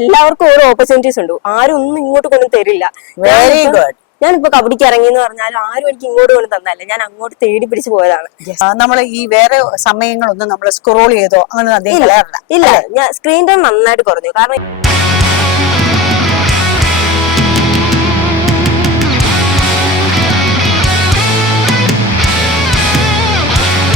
എല്ലാവർക്കും ഓരോ ഓപ്പർച്യൂണിറ്റീസ് ഉണ്ട്. ആരും ഒന്നും ഇങ്ങോട്ട് കൊണ്ടു തരില്ല. Very good. ഞാനിപ്പോ കബഡിക്ക് ഇറങ്ങി എന്ന് പറഞ്ഞാലും ആരും എനിക്ക് ഇങ്ങോട്ട് കൊണ്ട് തന്നല്ല, ഞാൻ അങ്ങോട്ട് തേടി പിടിച്ച് പോയതാണ്. നമ്മൾ ഈ വേറെ സമയങ്ങളൊന്നും നമ്മൾ സ്ക്രോൾ ചെയ്തോ അങ്ങനെ ഇല്ല. ഞാൻ സ്ക്രീൻ ടൈം നന്നായിട്ട് കുറഞ്ഞു. കാരണം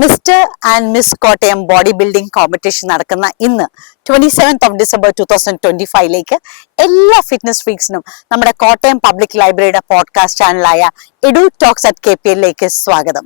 mister and miss Kottayam body building competition നടക്കുന്ന ഇന്ന് 27th December 2025 എല്ലാ ഫിറ്റ്നസ് ഫ്രീക്സിനും നമ്മുടെ കോട്ടയം പബ്ലിക് ലൈബ്രറിയുടെ പോഡ്കാസ്റ്റ് ചാനലായ എഡു ടോക്സ് അറ്റ് KPL സ്വാഗതം.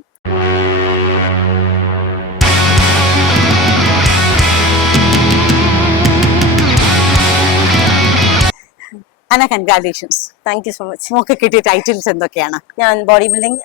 അന, congratulations. Thank you so much. നമുക്ക് കിട്ടിയ ടൈറ്റിൽസ് എന്തൊക്കെയാണ്? ഞാൻ ബോഡി ബിൽഡിംഗ്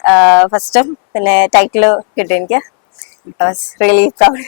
ഫസ്റ്റും പിന്നെ ടൈറ്റില് കിട്ടി. എനിക്ക് റിയലി പ്രൗഡ്.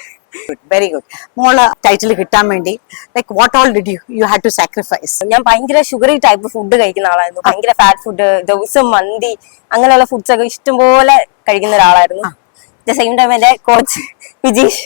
Very good. മോള് ടൈറ്റിൽ കിട്ടാൻ വേണ്ടി like what all did you had to sacrifice? ഞാൻ ഭയങ്കര ഷുഗറി ടൈപ്പ് ഫുഡ് കഴിക്കുന്ന ആളായിരുന്നു. ഭയങ്കര ഫാറ്റ് ഫുഡ്, ദിവസം മന്തി അങ്ങനെയുള്ള ഫുഡ്സ് ഒക്കെ ഇഷ്ടംപോലെ കഴിക്കുന്ന ഒരാളായിരുന്നു. അറ്റ് ദ സെയിം ടൈം എന്റെ കോച്ച് വിജീഷ്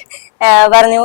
പറഞ്ഞു,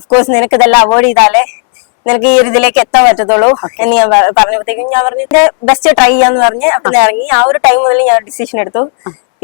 അഫ്കോഴ്സ് നിനക്ക് ഇതെല്ലാം അവോയ്ഡ് ചെയ്താലേ നിനക്ക് ഈ ഒരു ഇതിലേക്ക് എത്താൻ പറ്റത്തുള്ളൂ എന്ന് ഞാൻ പറഞ്ഞപ്പോഴത്തേക്കും ഞാൻ പറഞ്ഞു ബെസ്റ്റ് ട്രൈ ചെയ്യാന്ന് പറഞ്ഞ് അപ്പം ഇറങ്ങി. ആ ഒരു ടൈം മുതൽ ഞാൻ ഡിസിഷൻ എടുത്തു,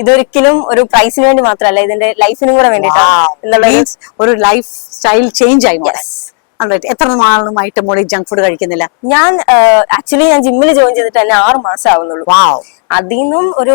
ഇതൊരിക്കലും ഒരു പ്രൈസിന് വേണ്ടി മാത്രമല്ല, ഇതിന്റെ ലൈഫിനും കൂടെ വേണ്ടിയിട്ടാണ്. ഒരു ലൈഫ് സ്റ്റൈൽ ചേഞ്ച് ആയി. എത്ര നാളുമായിട്ട് മോളി ജങ്ക് ഫുഡ് കഴിക്കുന്നില്ല? ഞാൻ ആക്ച്വലി ഞാൻ ജിമ്മിൽ ജോയിൻ ചെയ്തിട്ട് തന്നെ 6 മാസം ആവുന്നുള്ളൂ. അതിൽ നിന്നും ഒരു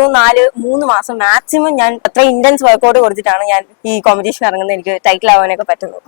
3 മാസം മാക്സിമം ഞാൻ അത്ര ഇന്റൻസ് വർക്കൗട്ട് കൊടുത്തിട്ടാണ് ഞാൻ ഈ കോമ്പറ്റീഷൻ ഇറങ്ങുന്നത്. എനിക്ക് ടൈറ്റിൽ ആവാനൊക്കെ പറ്റുന്നു.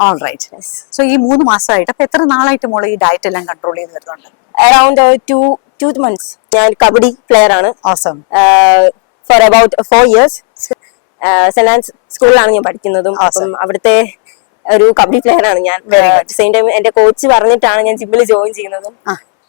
സോ ഈ 3 മാസമായിട്ട് അപ്പൊ എത്ര നാളായിട്ട് മോള് ഈ ഡയറ്റ് എല്ലാം കൺട്രോൾ ചെയ്ത് വരുന്നുണ്ട്? Around 2 months. ഞാൻ കബഡി പ്ലെയർ ആണ്. Awesome. Four about 4 years. Saint Ann's സ്കൂളിലാണ് ഞാൻ പഠിക്കുന്നതും. അപ്പം അവിടുത്തെ ഒരു കബഡി പ്ലെയർ ആണ് ഞാൻ. സെയിം ടൈം എന്റെ കോച്ച് പറഞ്ഞിട്ടാണ് ഞാൻ ജിമ്മിൽ ജോയിൻ ചെയ്യുന്നതും.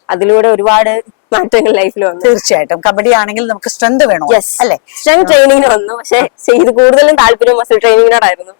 അതിലൂടെ ഒരുപാട് മാറ്റങ്ങൾ ലൈഫിൽ വന്നു. തീർച്ചയായിട്ടും. കബഡി ആണെങ്കിൽ നമുക്ക് സ്ട്രെങ്ത് വേണം അല്ലേ? സ്ട്രെങ്ത് ട്രെയിനിങ്ങിന് വന്നു. പക്ഷെ ഇത് കൂടുതലും താല്പര്യം മസിൽ ട്രെയിനിങ്ങിനോടായിരുന്നു.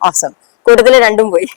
കൂടുതൽ രണ്ടും പോയി.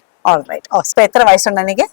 എത്ര വയസ്സുണ്ട് എനിക്ക്?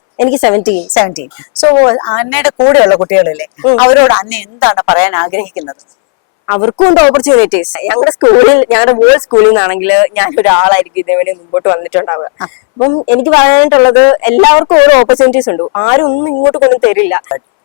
17. സോ അന്നയുടെ കൂടെയുള്ള കുട്ടികളില്ലേ, അവരോട് അന്ന എന്താണ് പറയാൻ ആഗ്രഹിക്കുന്നത്? അവർക്കും ഉണ്ട് ഓപ്പർച്യൂണിറ്റീസ്. ഞങ്ങളുടെ വേൾഡ് സ്കൂളിൽ നിന്നാണെങ്കിൽ ഞാൻ ഒരാളായിരിക്കും ഇതേവേണ്ടി മുമ്പോട്ട് വന്നിട്ടുണ്ടാവുക. അപ്പം എനിക്ക് പറയാനായിട്ടുള്ളത്, എല്ലാവർക്കും ഓരോ ഓപ്പർച്യൂണിറ്റീസ് ഉണ്ട്. ആരും ഒന്നും ഇങ്ങോട്ട് കൊണ്ടു തരില്ല.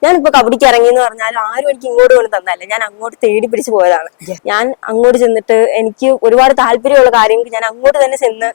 ഞാനിപ്പോ കബഡിക്ക് ഇറങ്ങി എന്ന് പറഞ്ഞാലും ആരും എനിക്ക് ഇങ്ങോട്ട് കൊണ്ട് തന്നല്ല, ഞാൻ അങ്ങോട്ട് തേടി പിടിച്ച് പോയതാണ്. ഞാൻ അങ്ങോട്ട് ചെന്നിട്ട് എനിക്ക് ഒരുപാട് താല്പര്യമുള്ള കാര്യങ്ങൾക്ക് ഞാൻ അങ്ങോട്ട് തന്നെ ചെന്ന്,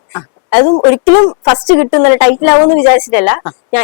അതും ഒരിക്കലും ഫസ്റ്റ് കിട്ടുന്നില്ല, ടൈറ്റിൽ ആവുമെന്ന് വിചാരിച്ചിട്ടല്ല,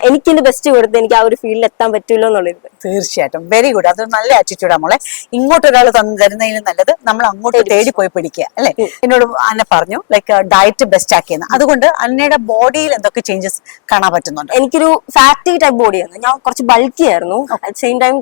എനിക്ക് എന്റെ ബെസ്റ്റ് കൊടുത്ത് എനിക്ക് ആ ഒരു ഫീൽഡിൽ എത്താൻ പറ്റുമല്ലോ എന്നുള്ളത്. തീർച്ചയായിട്ടും. Very good. അതൊരു നല്ല ആറ്റിറ്റ്യൂഡാ മോളെ. ഇങ്ങോട്ട് ഒരാൾ തരുന്നതിലും നല്ലത് നമ്മൾ അങ്ങോട്ട് തേടി പോയി പിടിക്കുക അല്ലെ? എന്നോട് അന്ന പറഞ്ഞു ലൈക്ക് ഡയറ്റ് ബെസ്റ്റ് ആക്കിയെന്ന്. അതുകൊണ്ട് അന്നയുടെ ബോഡിയിൽ എന്തൊക്കെ ചേഞ്ചസ് കാണാൻ പറ്റുന്നുണ്ട്? എനിക്കൊരു ഫാറ്റി ടൈപ്പ് ബോഡിയായിരുന്നു. ഞാൻ കുറച്ച് ബൾക്കി ആയിരുന്നു. അറ്റ് സെയിം ടൈം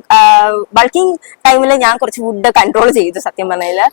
ബൾക്കിംഗ് ടൈമിൽ ഞാൻ കുറച്ച് ഫുഡ് കൺട്രോൾ ചെയ്തു. സത്യം പറഞ്ഞാല്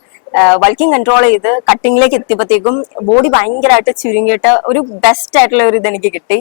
ബൾക്കിംഗ് കൺട്രോൾ ചെയ്ത് കട്ടിങ്ങിലേക്ക് എത്തിയപ്പോഴത്തേക്കും ബോഡി ഭയങ്കരമായിട്ട് ചുരുങ്ങിയിട്ട് ഒരു ബെസ്റ്റ് ആയിട്ടുള്ള ഒരു ഇത് എനിക്ക് കിട്ടി.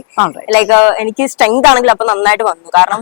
ലൈക്ക് എനിക്ക് സ്ട്രെങ്ത് ആണെങ്കിൽ അപ്പൊ നന്നായിട്ട് വന്നു. കാരണം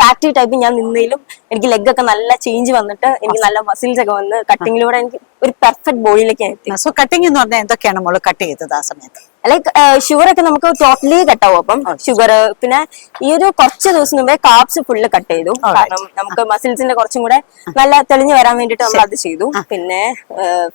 ഫാറ്റി ടൈപ്പ് ഞാൻ നിന്നതിലും എനിക്ക് ലെഗ് ഒക്കെ നല്ല ചേഞ്ച് വന്നിട്ട് എനിക്ക് നല്ല മസിൽസ് ഒക്കെ വന്ന് കട്ടിങ്ങിലൂടെ എനിക്ക് ഒരു പെർഫെക്റ്റ് ബോഡിയിലേക്ക് എത്തി. സോ കട്ടിങ് എന്ന് പറഞ്ഞാൽ എന്തൊക്കെയാണ് നമ്മൾ കട്ട് ചെയ്തത് ആ സമയത്ത്? ലൈക്ക് ഷുഗർ ഒക്കെ നമുക്ക് ടോട്ടലി കട്ടാവും. അപ്പം ഷുഗർ, പിന്നെ ഈ ഒരു കുറച്ച് ദിവസം മുമ്പേ കാർബ്സ് ഫുള്ള് കട്ട് ചെയ്തു. കാരണം നമുക്ക് മസിൽസിന്റെ കുറച്ചും കൂടെ നല്ല തെളിഞ്ഞു വരാൻ വേണ്ടിട്ട് നമ്മൾ അത് ചെയ്തു. പിന്നെ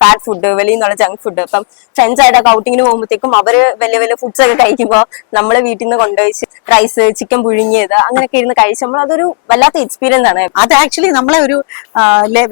ഫാറ്റ് ഫുഡ്, വെളിയിൽ നിന്നുള്ള ജങ്ക് ഫുഡ്, ഇപ്പം ഫ്രണ്ട്സ് ആയിട്ടൊക്കെ ഔട്ടിങ്ങിന് പോകുമ്പോഴത്തേക്കും അവര് വലിയ വലിയ ഫുഡ്സ് ഒക്കെ കഴിക്കുമ്പോൾ നമ്മള് വീട്ടിൽ നിന്ന് കൊണ്ടുപോയി റൈസ്, ചിക്കൻ പുഴുങ്ങിയത് അങ്ങനെയൊക്കെ ഇരുന്ന് കഴിച്ചുമ്പോൾ അതൊരു വല്ലാത്ത എക്സ്പീരിയൻസ് ആണ്. അത് ആക്ച്വലി നമ്മളെ ഒരു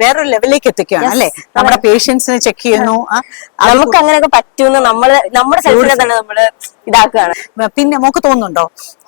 വേറൊരു ലെവലിലേക്ക് എത്തിക്കുകയാണ് അല്ലെ? നമ്മുടെ പേഷ്യൻസിനെ ചെക്ക് ചെയ്യുന്നു. നമുക്ക് അങ്ങനെയൊക്കെ പറ്റുമെന്ന് നമ്മുടെ സെൽഫിനെ തന്നെ നമ്മള് ഇതാക്കുകയാണ്. പിന്നെ നമുക്ക് തോന്നുന്നുണ്ടോ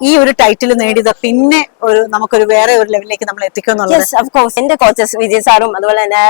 ഈ ഒരു ടൈറ്റിൽ നേടിയത് പിന്നെ നമുക്കൊരു വേറെ ഒരു ലെവലിലേക്ക് നമ്മൾ എത്തിക്കുന്നുള്ളത്? Yes, of course. എന്റെ കോച്ചസ് വിജയ് സാറും അതുപോലെ തന്നെ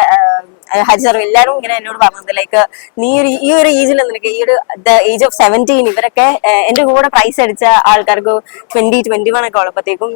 ഹജി സാറും എല്ലാവരും ഇങ്ങനെ എന്നോട് പറഞ്ഞത് ലൈക്ക് നീ ഈ ഒരു ഏജിൽ നിനക്ക് ഈ ഒരു ഏജ് ഓഫ് 17 ഇവരൊക്കെ എന്റെ കൂടെ പ്രൈസ് അടിച്ച ആൾക്കാർക്ക് 20-21 ഒക്കെ ഉള്ളപ്പോഴത്തേക്കും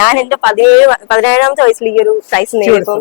ഞാൻ എന്റെ 17-ാമത്തെ വയസ്സിൽ ഈ ഒരു പ്രൈസ് നേടിയപ്പോൾ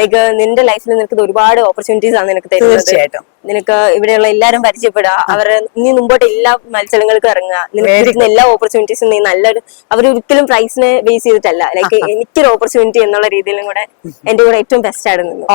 ലൈക്ക് നിന്റെ ലൈഫിൽ നിനക്ക് ഒരുപാട് ഓപ്പർച്യൂണിറ്റീസ് ആണ് നിനക്ക് തരുന്നത്. നിനക്ക് ഇവിടെയുള്ള എല്ലാരും പരിചയപ്പെടുക, നീ മുമ്പോട്ട് എല്ലാ മത്സരങ്ങൾക്ക് ഇറങ്ങുക, നിനക്ക് കിട്ടുന്ന എല്ലാ ഓപ്പർച്യൂണിറ്റീസും നീ നല്ലൊരു അവരൊരിക്കലും പ്രൈസിനെ ബേസ് ചെയ്തിട്ടല്ല, ലൈക്ക് എനിക്കൊരു ഓപ്പർച്യൂണിറ്റി എന്നുള്ള രീതിയിലും കൂടെ എന്റെ കൂടെ ഏറ്റവും ബെസ്റ്റ് ആയിരുന്നു.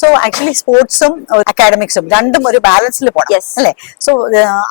സോ ആക്ച്വലി സ്പോർട്സും അക്കാഡമിക്സും രണ്ടും ഒരു ബാലൻസിൽ പോകണം അല്ലെ? സോ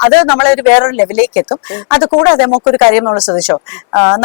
അത് നമ്മളെ ഒരു വേറൊരു ലെവലിലേക്ക് എത്തും. അത് കൂടാതെ നമുക്കൊരു കാര്യം നമ്മൾ ശ്രദ്ധിച്ചോ,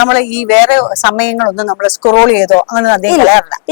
നമ്മൾ ഈ വേറെ സമയങ്ങളൊന്നും നമ്മൾ സ്ക്രോൾ ചെയ്തോ അങ്ങനെ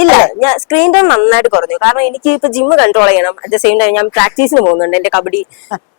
ഇല്ല. ഞാൻ സ്ക്രീൻ ടൈം നന്നായിട്ട് കുറഞ്ഞു. കാരണം എനിക്ക് ഇപ്പൊ ജിമ്മ് കൺട്രോൾ ചെയ്യണം. അറ്റ് ദ സെയിം ടൈം ഞാൻ പ്രാക്ടീസിന് പോകുന്നുണ്ട്. എന്റെ കബഡി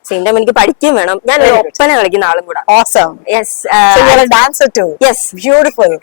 സെയിം ടൈം എനിക്ക് പഠിക്കുകയും വേണം. ഞാൻ ഒരു ഒപ്പന കളിക്കുന്ന ആളും കൂടെ. Awesome. Yes. So you're a dancer too. Yes. Beautiful.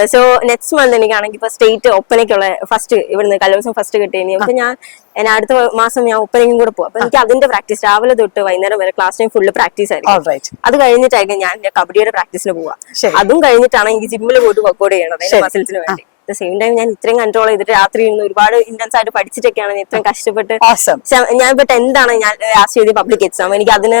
So next month എനിക്കാണെങ്കിൽ ഇപ്പൊ സ്റ്റേറ്റ് ഒപ്പനയ്ക്കുള്ള ഫസ്റ്റ് ഇവിടുന്ന് കലോത്സവം ഫസ്റ്റ് കിട്ടിയതിന് അപ്പൊ ഞാൻ അടുത്ത മാസം ഞാൻ ഒപ്പനയ്ക്കും കൂടെ പോകും. അപ്പൊ എനിക്ക് അതിന്റെ പ്രാക്ടീസ് രാവിലെ തൊട്ട് വൈകുന്നേരം വരെ ക്ലാസ് ടൈം ഫുള്ള് പ്രാക്ടീസ് ആയിരിക്കും. All right. അത് കഴിഞ്ഞിട്ടായിരിക്കും ഞാൻ കബഡിയുടെ പ്രാക്ടീസിന് പോവാ. ശരി. അതും കഴിഞ്ഞിട്ടാണ് എനിക്ക് ജിമ്മിൽ പോയിട്ട് വർക്കൗട്ട് ചെയ്യണം എന്റെ മസിൽസിന് വേണ്ടി. സെയിം ടൈം ഞാൻ ഇത്രയും കൺട്രോൾ ചെയ്തിട്ട് രാത്രി ഇരുന്ന് ഒരുപാട് ഇന്റൻസ് ആയിട്ട് പഠിച്ചിട്ടൊക്കെയാണ് ഞാൻ ഇത്രയും കഷ്ടപ്പെട്ട്. Awesome. ഞാൻ ഇപ്പൊ 10th ആണ് ഞാൻ ലാസ്റ്റ് ചെയ്ത പബ്ലിക് എക്സാം. എനിക്ക് അതിന്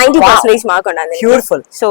90% മാർക്ക് ഉണ്ടായിരുന്നു. Beautiful. സോ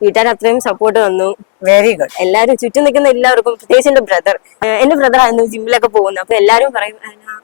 വീട്ടുകാർ അത്രയും സപ്പോർട്ട് തന്നു. Very good. എല്ലാരും ചുറ്റും നിൽക്കുന്ന എല്ലാവർക്കും, പ്രത്യേകിച്ച് എന്റെ ബ്രദർ ആയിരുന്നു ജിമ്മിലൊക്കെ പോകുന്നത്. അപ്പൊ എല്ലാരും പറയും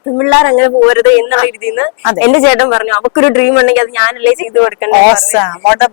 പെൺപിള്ളേർ അങ്ങനെ പോകരുത് എന്നുള്ള രീതിയിൽ നിന്ന് എന്റെ ചേട്ടൻ പറഞ്ഞു അവക്കൊരു ഡ്രീം ഉണ്ടെങ്കിൽ അത് ഞാനല്ലേ ചെയ്തു കൊടുക്കണ്ടേ.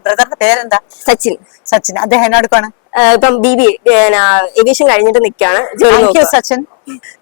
ബ്രദറിന്റെ പേരെന്താ? സച്ചിൻ. സച്ചിൻ. അദ്ദേഹം എന്നോട് ഇപ്പം BBA ഏവിയേഷൻ കഴിഞ്ഞിട്ട് നിൽക്കാണ് ജോലി. സച്ചിൻ.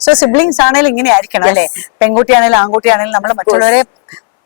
സോ സിബ്ലിങ്സ് ആണെങ്കിലും ഇങ്ങനെ ആയിരിക്കണം അല്ലെ? പെൺകുട്ടിയാണെങ്കിലും ആൺകുട്ടിയാണെങ്കിലും നമ്മൾ മറ്റുള്ളവരെ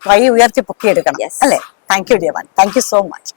കൈ ഉയർത്തി പൊക്കിയെടുക്കണം അല്ലെ? Thank you dear one. Thank you so much.